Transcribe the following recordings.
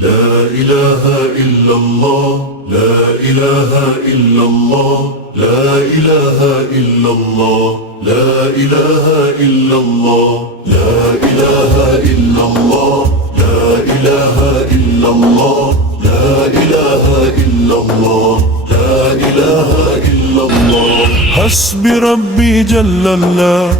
لا إله إلا الله، لا إله إلا الله، لا إله إلا الله، لا إله إلا الله، لا إله إلا الله، لا إله إلا الله، لا إله إلا الله، لا إله إلا الله. حسبي ربي جل الله،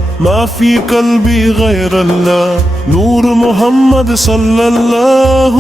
ما في قلبي غير الله، نور محمد صلى الله.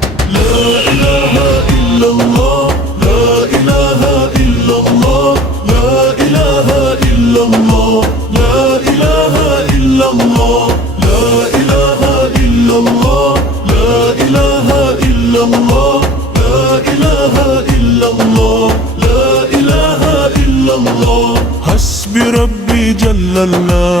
لا إله إلا الله، لا إله إلا الله، لا إله إلا الله، لا إله إلا الله، لا إله إلا الله، لا إله إلا الله، لا إله إلا الله، لا إله إلا الله. حسبي ربي جل الله،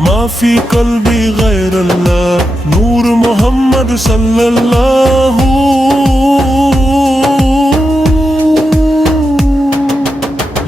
ما في قلبي غير الله، نور محمد صلى الله.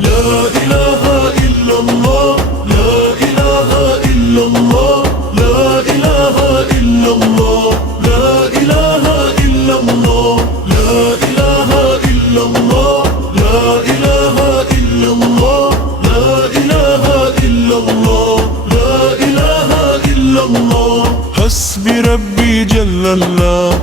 لا إله إلا الله، لا إله إلا الله، لا إله إلا الله، لا إله إلا الله، لا إله إلا الله، لا إله إلا الله، لا إله إلا الله، لا إله إلا الله. حسبي ربي جل الله،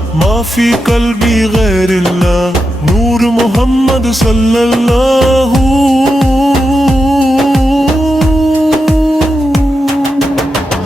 ما في قلبي غير الله، نور محمد صلى الله.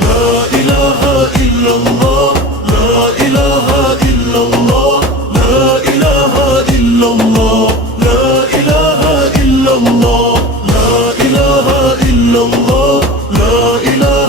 لا إله إلا الله، لا إله إلا الله، لا إله إلا الله، لا إله إلا الله، لا إله إلا الله، لا إله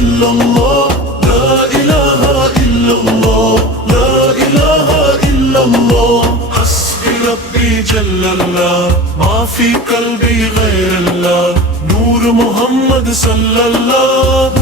إلا الله، لا إله إلا الله، لا إله إلا الله. حسبي ربي جل الله، ما في قلبي غير الله، نور محمد صلى الله.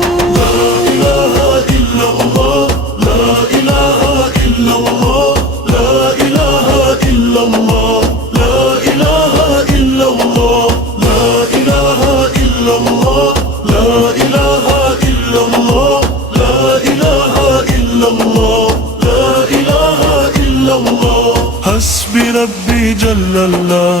لا إله إلا الله، لا إله إلا الله، لا إله إلا الله، لا إله إلا الله، لا إله إلا الله، لا إله إلا الله، لا إله إلا الله، لا إله إلا الله. حسبي ربي جل الله،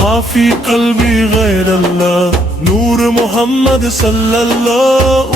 ما في قلبي غير الله، نور محمد صلى الله.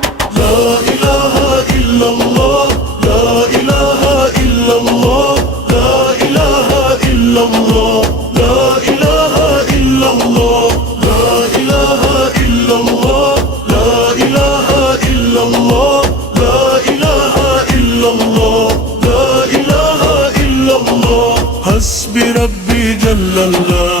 لا إله إلا الله، لا إله إلا الله، لا إله إلا الله، لا إله إلا الله، لا إله إلا الله، لا إله إلا الله، لا إله إلا الله، لا إله إلا الله. حسبي ربي جل الله،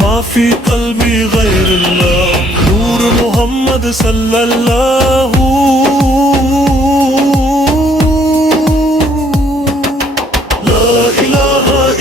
ما في قلبي غير الله، نور محمد صلى الله. لا إله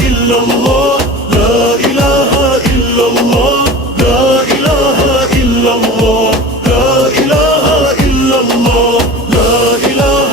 إلا الله، لا إله إلا الله، لا إله إلا الله، لا إله إلا الله، لا إله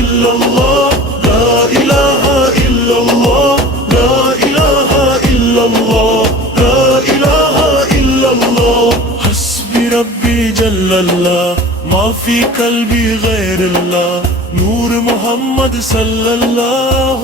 إلا الله، لا إله إلا الله، لا إله إلا الله، لا إله إلا الله. حسبي ربي جل الله، ما في قلبي غير الله، نور محمد صلى الله.